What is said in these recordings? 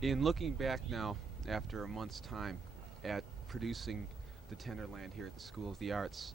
In looking back now, after a month's time at producing the Tenderland here at the School of the Arts,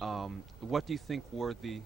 what do you think were the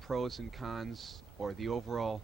pros and cons, or the overall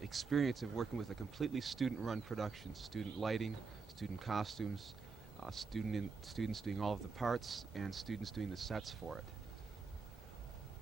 experience of working with a completely student-run production? Student lighting, student costumes, students doing all of the parts, and students doing the sets for it.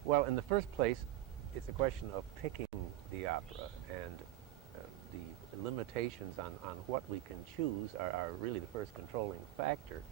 Well, in the first place, it's a question of picking the opera, and the limitations on what we can choose are really the first controlling factor.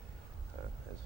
As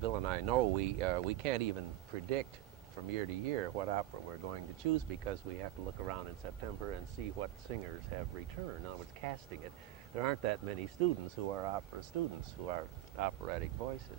Bill and I know, we can't even predict from year to year what opera we're going to choose, because we have to look around in September and see what singers have returned. In other words, casting it. There aren't that many students who are opera students, who are operatic voices.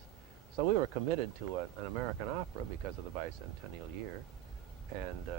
So we were committed to an American opera because of the bicentennial year, and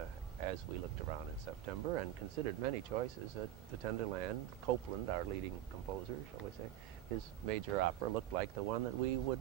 as we looked around in September and considered many choices, the Tenderland, Copeland, our leading composer, shall we say, his major opera looked like the one that we would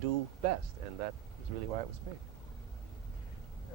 do best, and that was really why it was picked.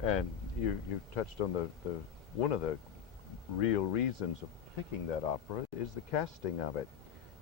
And you touched on the one of the real reasons of picking that opera is the casting of it.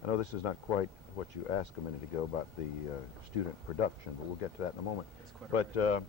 I know this is not quite what you asked a minute ago about the student production, but we'll get to that in a moment. But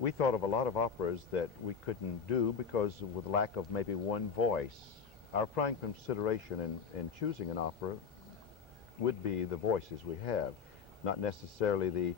we thought of a lot of operas that we couldn't do because with lack of maybe one voice. Our prime consideration in choosing an opera would be the voices we have, not necessarily the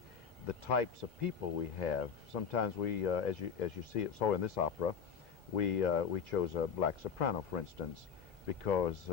types of people we have. Sometimes we, as you see it, so in this opera, we chose a black soprano, for instance, because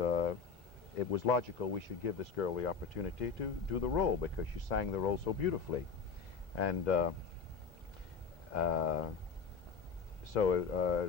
it was logical we should give this girl the opportunity to do the role because she sang the role so beautifully. And so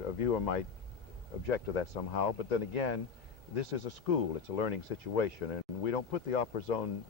a viewer might object to that somehow, but then again, this is a school, it's a learning situation, and we don't put the operas on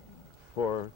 for,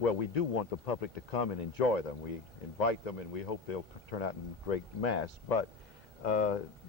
well, we do want the public to come and enjoy them. We invite them and we hope they'll turn out in great mass, but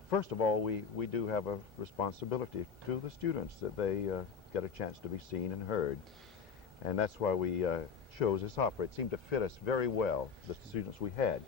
first of all, we do have a responsibility to the students that they get a chance to be seen and heard. And that's why we chose this opera. It seemed to fit us very well, the students we had.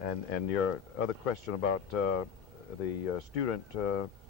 And your other question about the student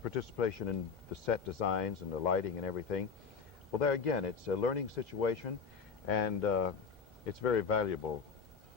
participation in the set designs and the lighting and everything, well, there again, it's a learning situation, and it's very valuable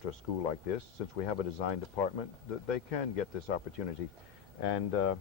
to a school like this, since we have a design department, that they can get this opportunity. And I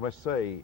must say,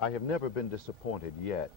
I have never been disappointed yet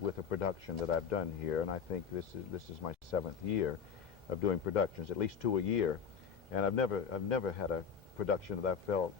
with a production that I've done here, and I think this is my 7th year of doing productions, at least 2 a year, and I've never had a production that I felt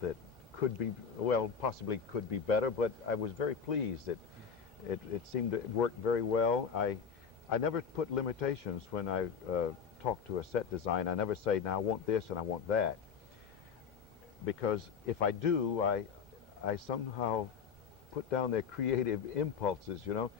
that could be, well, possibly could be better, but I was very pleased that it seemed to work very well. I never put limitations when I talk to a set design. I never say, now I want this and I want that, because if I do, I somehow put down their creative impulses, you know,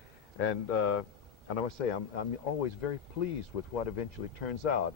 and I must say I'm always very pleased with what eventually turns out.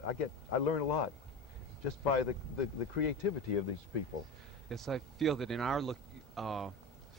I learn a lot just by the creativity of these people. Yes, I feel that in our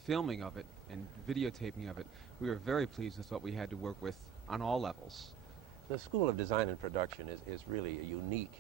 filming of it and videotaping of it, we were very pleased with what we had to work with on all levels. The School of Design and Production is really a unique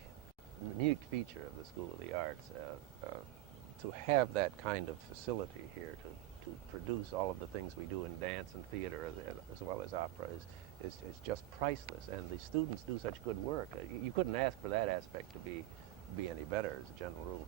feature of the School of the Arts. To have that kind of facility here to produce all of the things we do in dance and theater as well as opera is just priceless, and the students do such good work. You couldn't ask for that aspect to be any better as a general rule.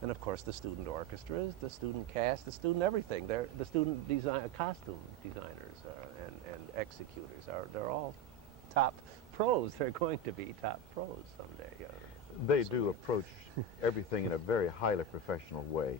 And of course the student orchestras, the student cast, the student everything. The student costume designers and executors they're all top pros. They're going to be top pros someday. They do approach everything in a very highly professional way.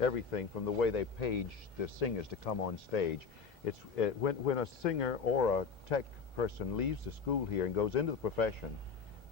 Everything from the way they page the singers to come on stage. When a singer or a tech person leaves the school here and goes into the profession,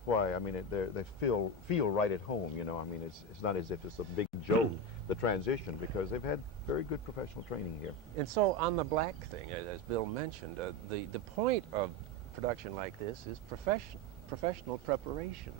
why, I mean, they feel right at home, you know. I mean, it's not as if it's a big jolt, the transition, because they've had very good professional training here. And so on the black thing, as Bill mentioned, the point of production like this is professional preparation.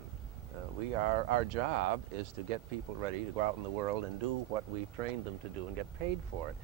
Our job is to get people ready to go out in the world and do what we've trained them to do and get paid for it.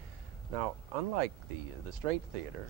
Now, unlike the straight theater,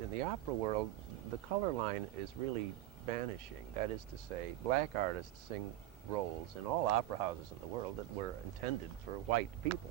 in the opera world, the color line is really vanishing. That is to say, black artists sing roles in all opera houses in the world that were intended for white people.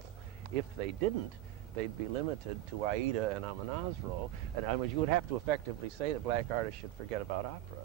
If they didn't, they'd be limited to Aida and Amonasro. And I mean, you would have to effectively say that black artists should forget about opera.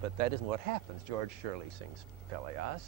But that isn't what happens. George Shirley sings Pelléas,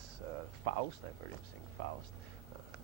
Faust, I've heard him sing Faust.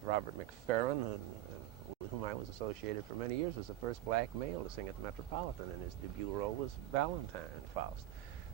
Robert McFerrin, with whom I was associated for many years, was the first black male to sing at the Metropolitan, and his debut role was Valentine in Faust.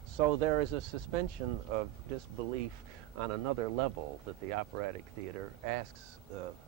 So there is a suspension of disbelief on another level that the operatic theater asks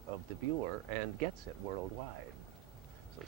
of the viewer and gets it worldwide.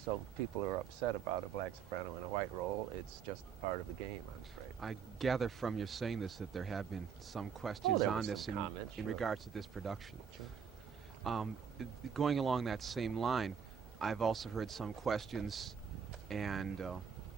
So people are upset about a black soprano in a white role. It's just part of the game, I'm afraid. I gather from your saying this that there have been some questions there on was this some comments, in sure. regards to this production. Sure. Going along that same line, I've also heard some questions and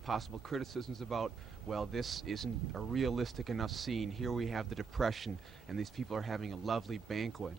possible criticisms about, well, this isn't a realistic enough scene. Here we have the Depression, and these people are having a lovely banquet.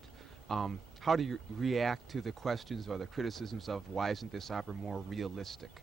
How do you react to the questions or the criticisms of why isn't this opera more realistic?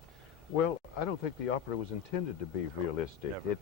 Well, I don't think the opera was intended to be realistic. Never.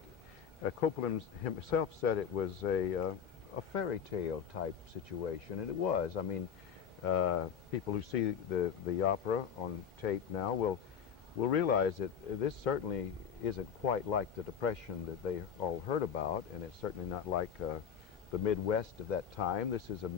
Coppola himself said it was a fairy tale type situation, and it was. I mean, people who see the opera on tape now will realize that this certainly isn't quite like the Depression that they all heard about, and it's certainly not like the Midwest of that time. This is a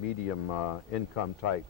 medium income type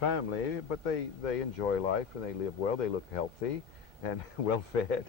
family, but they enjoy life and they live well. They look healthy and well fed,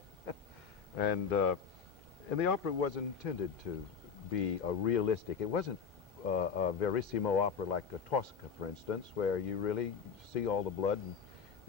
and the opera wasn't intended to be a realistic. It wasn't a verissimo opera like a Tosca, for instance, where you really see all the blood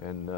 and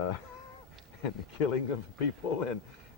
and the killing of people,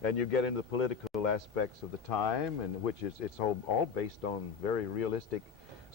and you get into the political aspects of the time, and which is it's all based on very realistic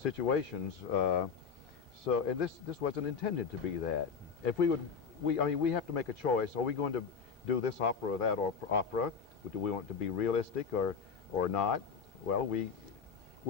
situations. So this wasn't intended to be that. If I mean, we have to make a choice. Are we going to do this opera or that opera? Do we want it to be realistic or not? Well, we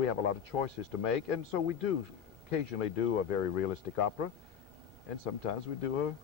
have a lot of choices to make, and so we do occasionally do a very realistic opera, and sometimes we do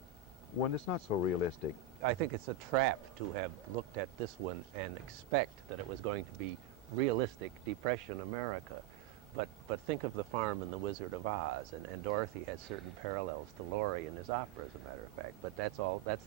one that's not so realistic. I think it's a trap to have looked at this one and expect that it was going to be realistic Depression America. But think of The Farm and the Wizard of Oz, and Dorothy has certain parallels to Laurie in his opera, as a matter of fact. But that's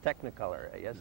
Technicolor, yes,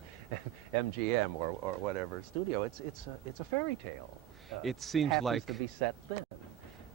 MGM or whatever studio. It's a fairy tale. It seems happens like to be set then.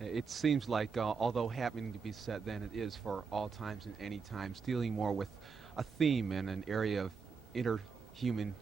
It seems like, although happening to be set then, it is for all times and any times, dealing more with a theme and an area of interhuman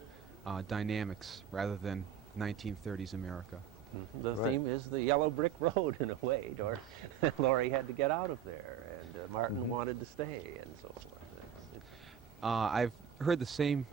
dynamics rather than 1930s America. Mm-hmm. The theme is the yellow brick road, in a way. Laurie had to get out of there, and Martin wanted to stay, and so forth. I've heard the same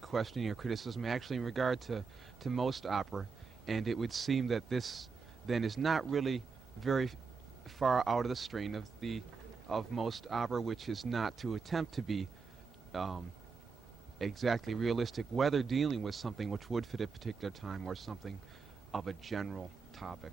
questioning or criticism actually in regard to most opera, and it would seem that this then is not really very far out of the strain of most opera, which is not to attempt to be exactly realistic, whether dealing with something which would fit a particular time or something of a general topic.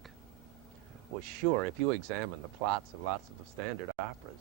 Well, sure, if you examine the plots of lots of the standard operas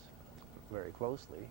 very closely,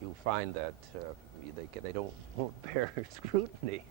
you'll find that they won't bear scrutiny.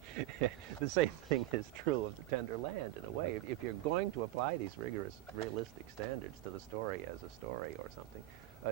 The same thing is true of the Tender Land, in a way. If you're going to apply these rigorous, realistic standards to the story as a story or something,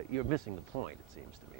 you're missing the point, it seems to me.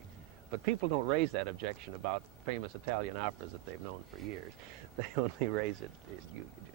But people don't raise that objection about famous Italian operas that they've known for years. They only raise it,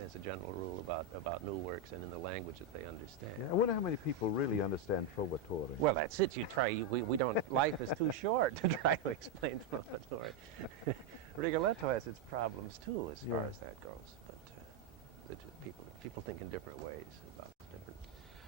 as a general rule, about new works and in the language that they understand. Yeah, I wonder how many people really understand Trovatore. Well, that's it. We don't, life is too short to try to explain Trovatore. Rigoletto has its problems, too, as far as that goes. But people think in different ways about different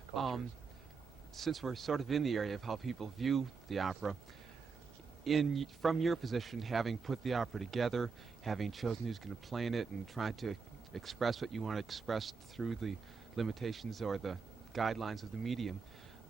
cultures. Since we're sort of in the area of how people view the opera, from your position, having put the opera together, having chosen who's going to play in it, and trying to express what you want to express through the limitations or the guidelines of the medium,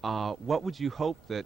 what would you hope that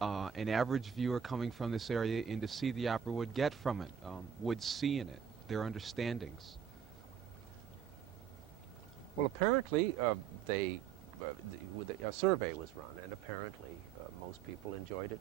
an average viewer coming from this area in to see the opera would get from it, would see in it, their understandings? Well, apparently, a survey was run, and apparently most people enjoyed it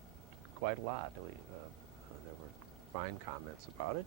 quite a lot. There were fine comments about it.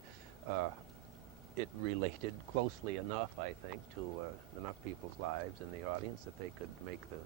It related closely enough, I think, to enough people's lives in the audience that they could make the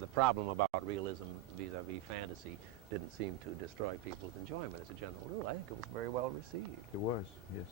the problem about realism vis-a-vis fantasy didn't seem to destroy people's enjoyment as a general rule. I think it was very well received. It was, yes.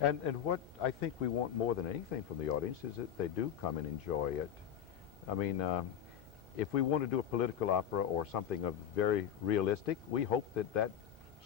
And what I think we want more than anything from the audience is that they do come and enjoy it. I mean, if we want to do a political opera or something of very realistic, we hope that that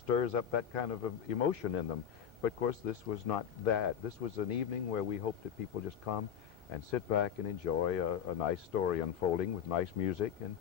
stirs up that kind of emotion in them. But of course, this was not that. This was an evening where we hope that people just come and sit back and enjoy a nice story unfolding with nice music, and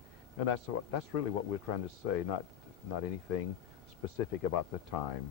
that's really what we're trying to say, not anything specific about the time.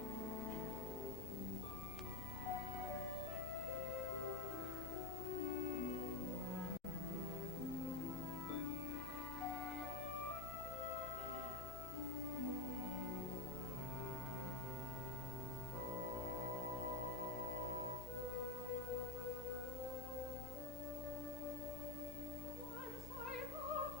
Once I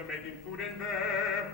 they're making food in there.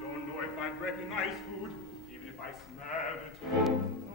Don't know if I'd recognize food, even if I smelled it.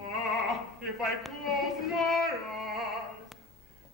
Ah, if I close my eyes,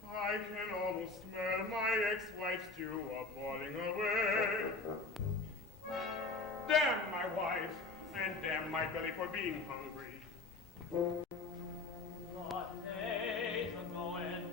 I can almost smell my ex-wife's stew boiling away. Damn my wife, and damn my belly for being hungry. The days are going,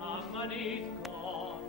our money's gone.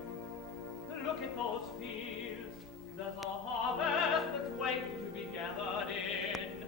Look at those fields, there's a harvest that's waiting to be gathered in.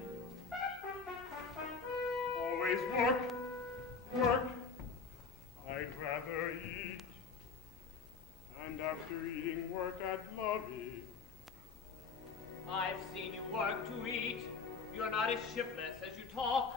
Always work, work. I'd rather eat. And after eating, work at loving. I've seen you work to eat. You're not as shiftless as you talk.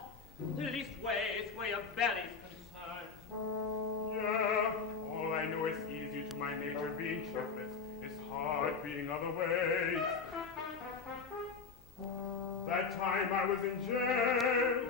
Leastways, where your belly's concerned. Yeah, all I know is easy to my nature being shiftless. It's hard being other ways. That time I was in jail.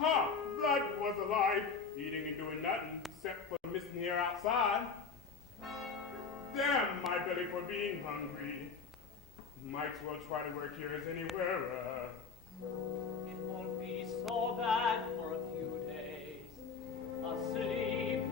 Ha! That was a life. Eating and doing nothing except for missing here outside. Damn my belly for being hungry. Might as well try to work here as anywhere. It won't be so bad for a few days. Asleep,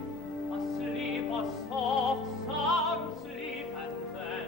asleep, a soft, sound sleep, and then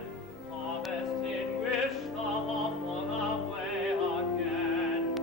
harvesting will shove off on our way again.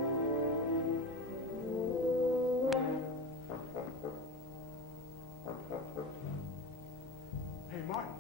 Hey, Martin,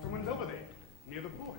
someone's over there, near the porch.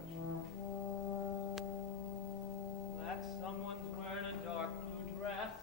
That someone's wearing a dark blue dress.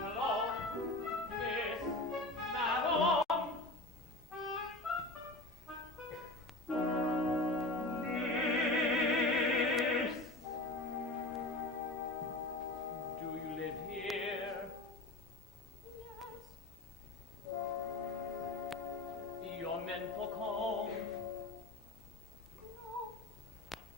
Hello, Miss Madam. Miss. Do you live here? Yes. Your men for home?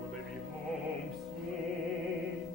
Will they be home soon?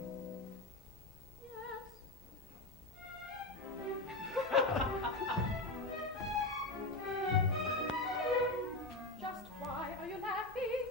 Just why are you laughing?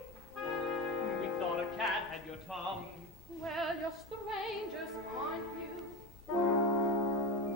We thought a cat had your tongue. Well, you're strangers, aren't you?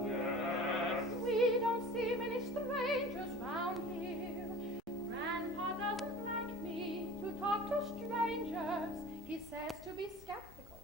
Yes. We don't see many strangers round here. Grandpa doesn't like me to talk to strangers. He says to be skeptical.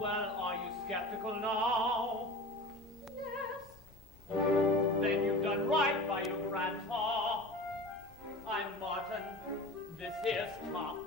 Well, are you skeptical now? Yes. Then you've done right by your grandpa. I'm Martin. This is Tom.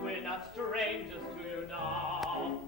We're not strangers to you now.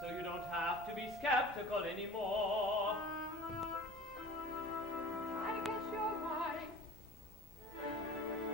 So you don't have to be skeptical anymore. I guess you're right.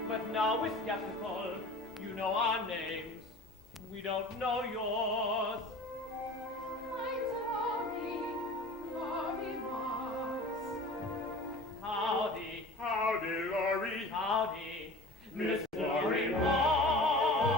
But now we're skeptical. You know our names. We don't know yours. I'm Laurie Moss. Howdy, Howdy, Laurie. howdy, Miss Laurie Laurie. Moss.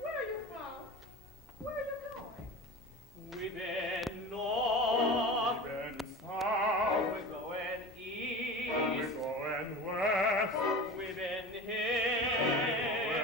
Where are you from? Where are you going? We've been north, Been south, we're going we're east, going west, we've been here.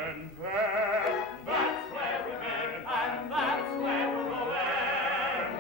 and there. That's where we've been, and that's where we're going.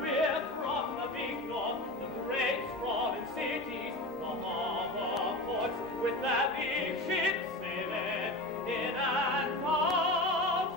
We're from the big north, the great sprawling cities, the harbor ports with their big ships sailing in and out.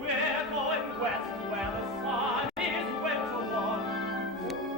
We're going west where the sun is winter warm,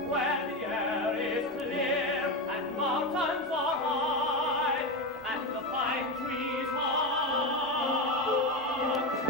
where the air is clear and mountains are high and the pine trees high.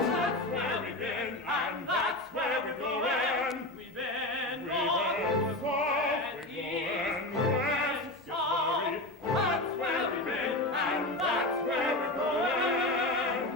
That's where we've been and that's where we're going. We've been north, we're going east, we've been south. That's where we've been and that's where we're going.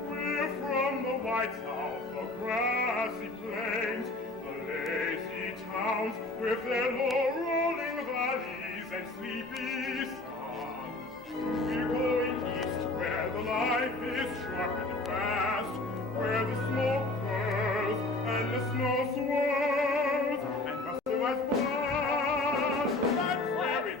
We're from the White South, the grassy plains, the lazy towns with their low rolling valleys. valleys and sleepy songs. We're going east where the life is sharp and fast, where the smoke curls and the snow swirls and Buster was born. That's where we've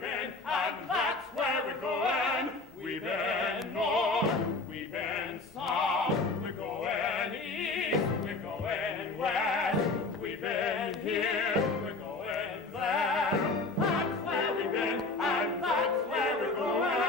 been and that's where we're going. We've been north, we've been south, we're going east, we're going west, we've been here, we're going there. That's where we've been and that's where we're going.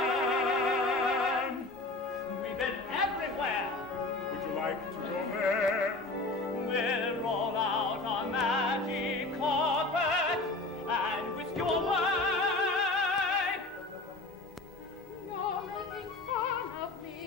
We've been everywhere. Would you like to go there? We'll roll out our magic carpet and whisk you away. You're making fun of me.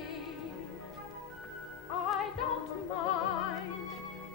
I don't mind,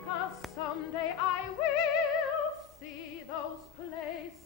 'cause someday I will see those places.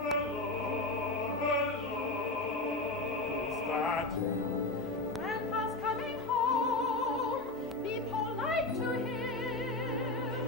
Hello, hello. Who's that? Grandpa's coming home. Be polite to him.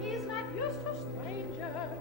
He's not used to strangers.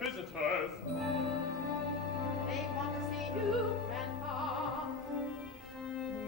Visitors. They want to see you, Grandpa.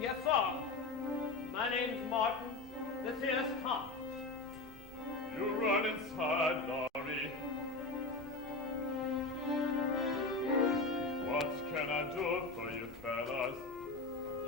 Yes, sir. My name's Martin. This here's Tom. You run inside, Laurie. What can I do for you fellas?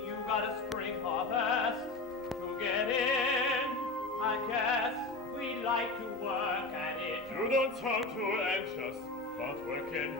You got a spring harvest to get in. I guess we'd like to work at it. You don't sound too anxious about working.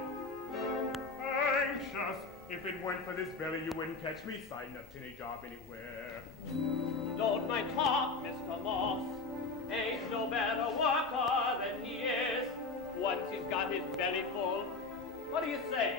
Anxious? If it weren't for this belly, you wouldn't catch me signing up to any job anywhere. Don't mind Tom, Mr. Moss. Ain't no better worker than he is. Once he's got his belly full. What do you say?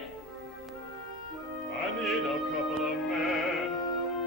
I need a couple of men,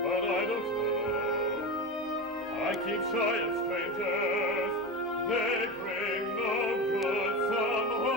but I don't know. I keep shy of strangers. They bring no good somehow.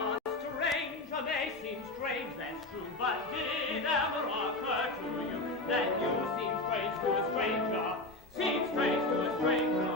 A stranger may seem strange, that's true, but did it ever occur to you that you seem strange to a stranger? Seem strange to a stranger.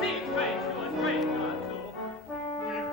Seem strange to a stranger too. We've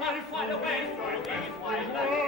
come quite a ways through these wide lands.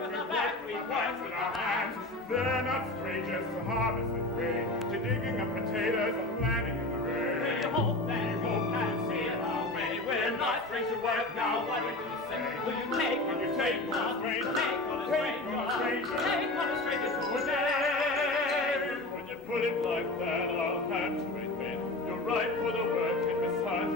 With the back, we work with our hands. They're not strangers to harvest and grain, to digging up potatoes and landing in the rain. We hope that you can see it our way. We're not strange to work now. What do you say? Will you take Will you take on a stranger? Take on a stranger. Take on a stranger to a day. When you put it like that, I'll have to admit you're right for the work, and besides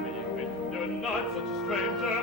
being fit, you're not such a stranger,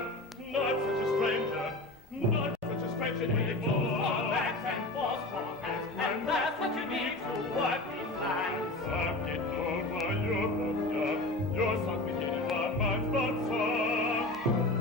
not such a stranger, not such a stranger anymore. Backs and forth strong hands, and that's what you need to work these lands. I'm getting over your booked up. You're something in my mind, but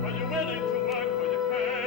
are you willing to work for your pay?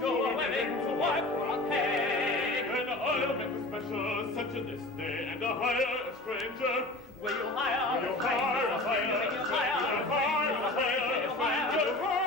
Sure, we're willing to work for our pay. And I'll make a special such a this day, and I'll hire a stranger. Will you hire Will you hire a stranger? Will you hire a stranger?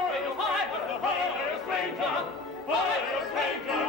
Will you hire a stranger? Hire a stranger!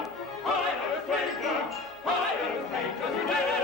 Hire a stranger! Hire a stranger today!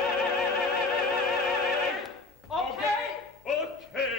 Okay? Okay.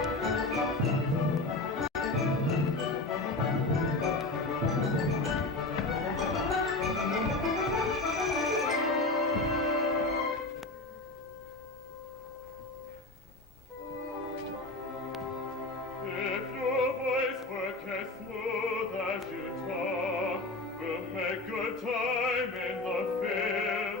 If your voice work as smooth as you talk, we'll make good time in the field.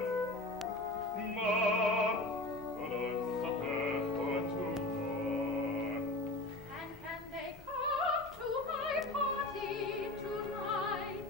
Ma, put on supper for two more. And can they come to my party tonight?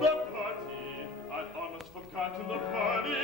The party, I'd almost forgotten the party.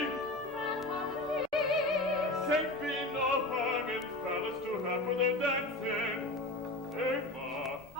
Grandpa, please. Saint be no harm in fellas to have for their dancing. Hey, Ma.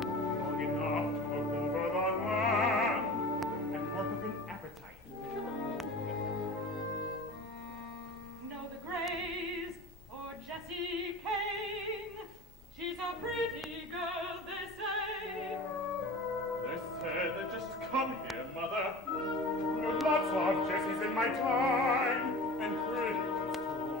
my time, and prettiness too,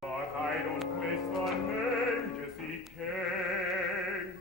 but I don't place the name Jessie King.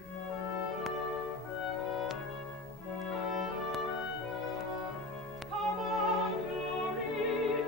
Come on, Glory,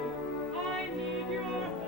I need your help.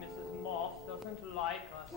Mrs. Moss doesn't like us.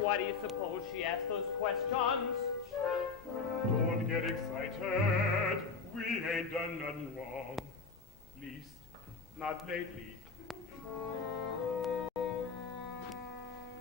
Why do you suppose she asked those questions? Don't get excited, we ain't done nothing wrong. Least, not lately.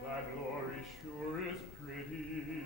That Glory sure is pretty.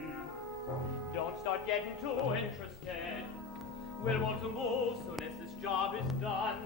Don't start getting too interested. We'll want to move soon as this job is done.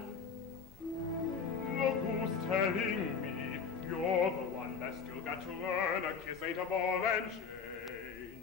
Look who's telling me you're the one that's still got to earn a kiss ain't a ball and chain.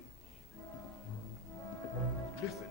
Listen,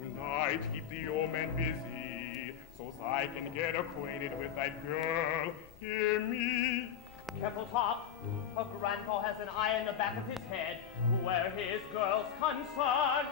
tonight keep the old man busy, so's I can get acquainted with that girl. Hear me? Careful, Top. Her grandpa has an eye in the back of his head where his girl's concerned.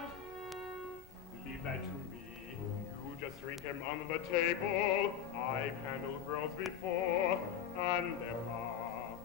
Leave that to me. You just drink him under the table. I've handled girls before, and they're fast.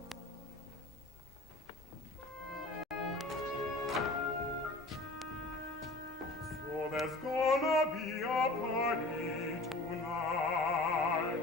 So there's gonna be a party tonight.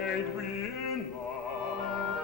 Ain't we in love?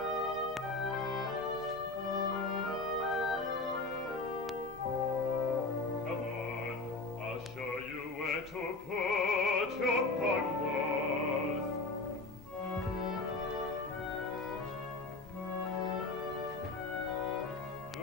Come on, I'll show you where to put your converse.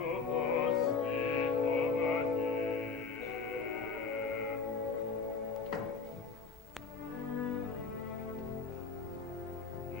Just sleep over here.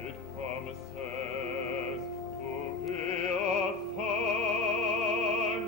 It promises to be a fun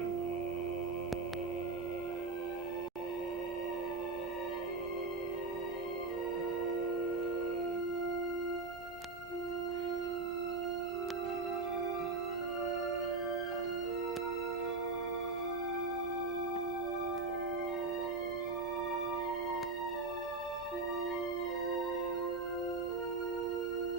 night.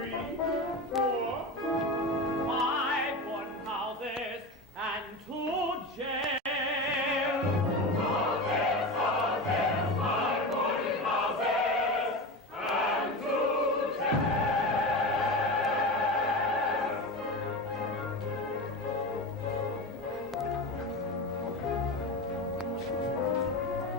three, four, 5 boarding houses and 2 jails.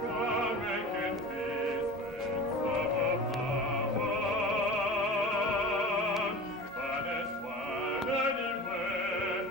come and get business of one. But there's one anywhere,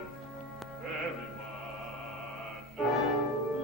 everyone.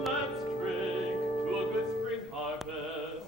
Let's drink to a good spring harvest.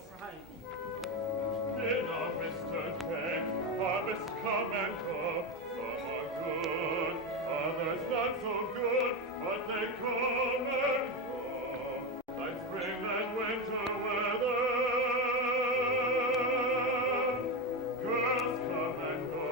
In our Mr. Kent, harvest come and go. Some are good, others not so good, but they come and go. Like spring and winter weather. Girls come and go.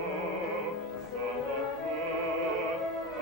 Some are good,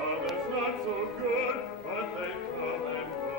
others not so good, but they come and go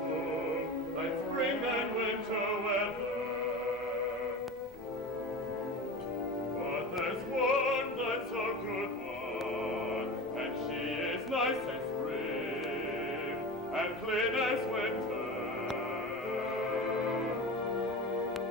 too. Like spring and winter weather. But there's one that's a good one, and she is nice as spring and clean as winter.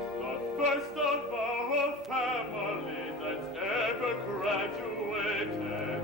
The first of our family that's ever graduated,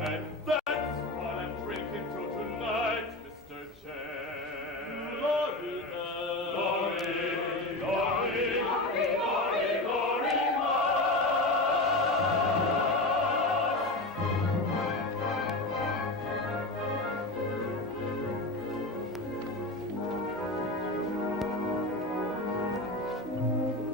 and that's what I'm drinking to tonight, Mr. Chen. Glory, glory, glory, glory, glory,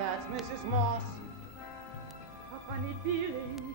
That's Mrs. Moss. A funny feeling,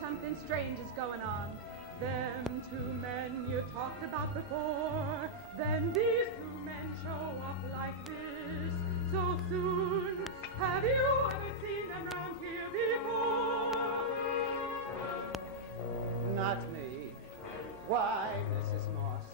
something strange is going on. Them two men you talked about before, then these two men show up like this so soon. Have you ever seen them round here before? Not me. Why, Mrs. Moss?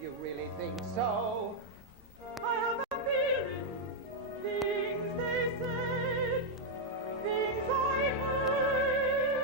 You really think so? I have a feeling, things they said, things I heard.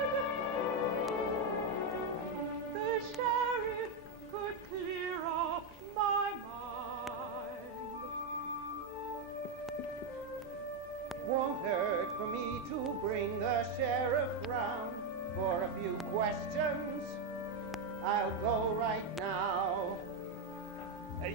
The sheriff could clear up my mind. Won't hurt for me to bring the sheriff round for a few questions. I'll go right now.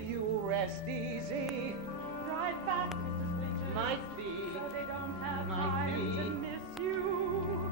You rest easy. Drive fast, Mr. Splinters. Might be. So they don't have Might time be. to miss you.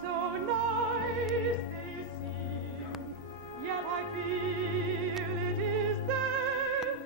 So nice they seem, yet I feel it is them.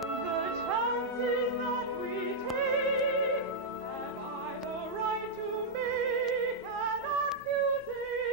The chances that we take, have I the right to make an accusation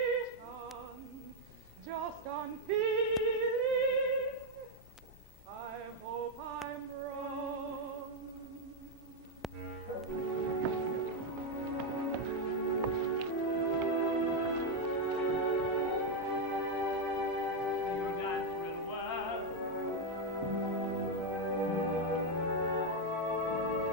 just on feeling?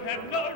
should have known.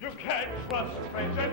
You can't trust strangers.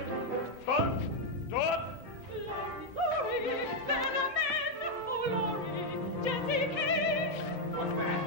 Don't. Laurie, they're a man. Oh, Laurie, Jesse Kane. What's that?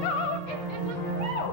No, it isn't true.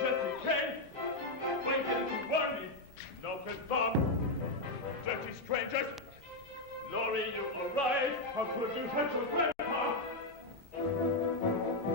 Jesse Kane? Why didn't you warn me? No confirm. Dirty strangers. Laurie, you arrived. How could you hurt your grandpa?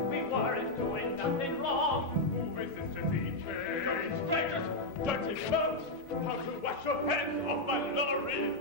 We weren't doing nothing wrong. Who is this Jesse Kane? Dirty strangers. Dirty thugs. How to wash your hands off my Laurie?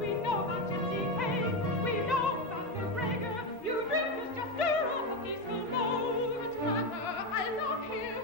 We know about Jesse Kane. We know about McGregor. You drifters just stir up a peaceful mood. What's the matter? I love him.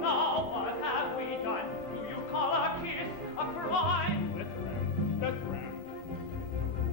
Now what have we done? Do you call a kiss a crime? That's grand.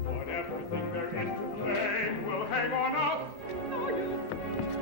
On everything there is to blame, we'll hang on out. No use.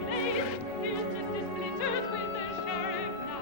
Please, he's just his splinters with the sheriff now.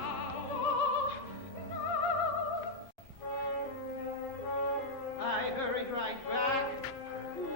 I hurried right back.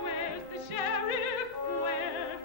Where's the sheriff? Where?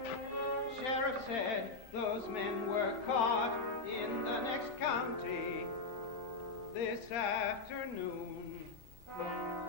Sheriff said those men were caught in the next county this afternoon.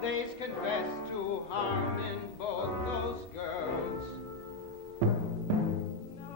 They's confessed to harming both those girls. No.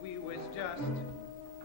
We was just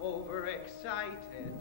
overexcited.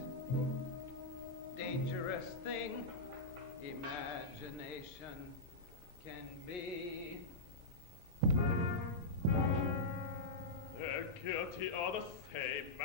Dangerous thing imagination can be. They're guilty all the same.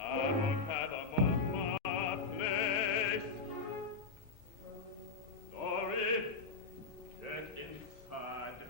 I don't have a moment place. Laurie, get inside.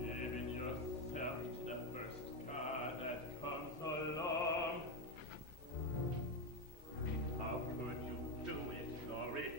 Giving yourself to the first guy that comes along. How could you do it, Laurie?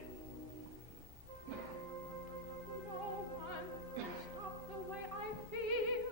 No one can stop the way I feel.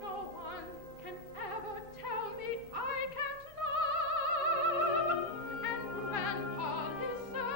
No one can ever tell me I can't love. And Grandpa, listen,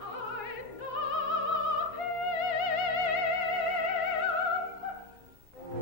I love him.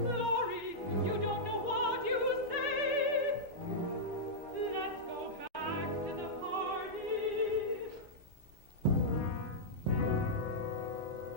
Laurie, you don't know what you say. Let's go back to the party.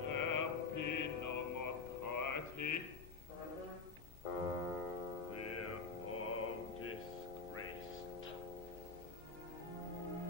There'll be no more party. We're all disgraced.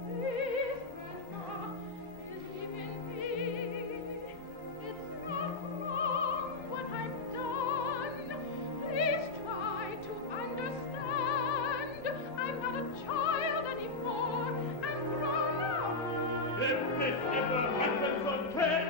Please, Grandpa, believe in me. It's not wrong what I've done. Please try to understand. I'm not a child anymore. I'm grown up. If this ever happens again,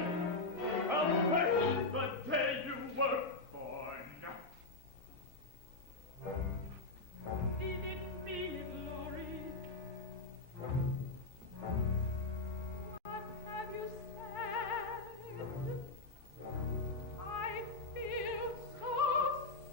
I'll wish the day you were born. Feel it, Laurie. What have you said? I feel so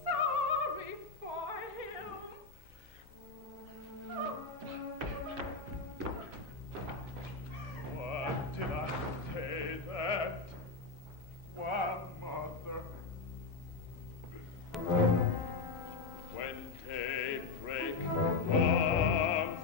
sorry for him. What did I say that? Why, Mother? When daybreak comes,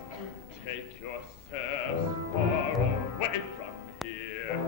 take yourselves far away from here.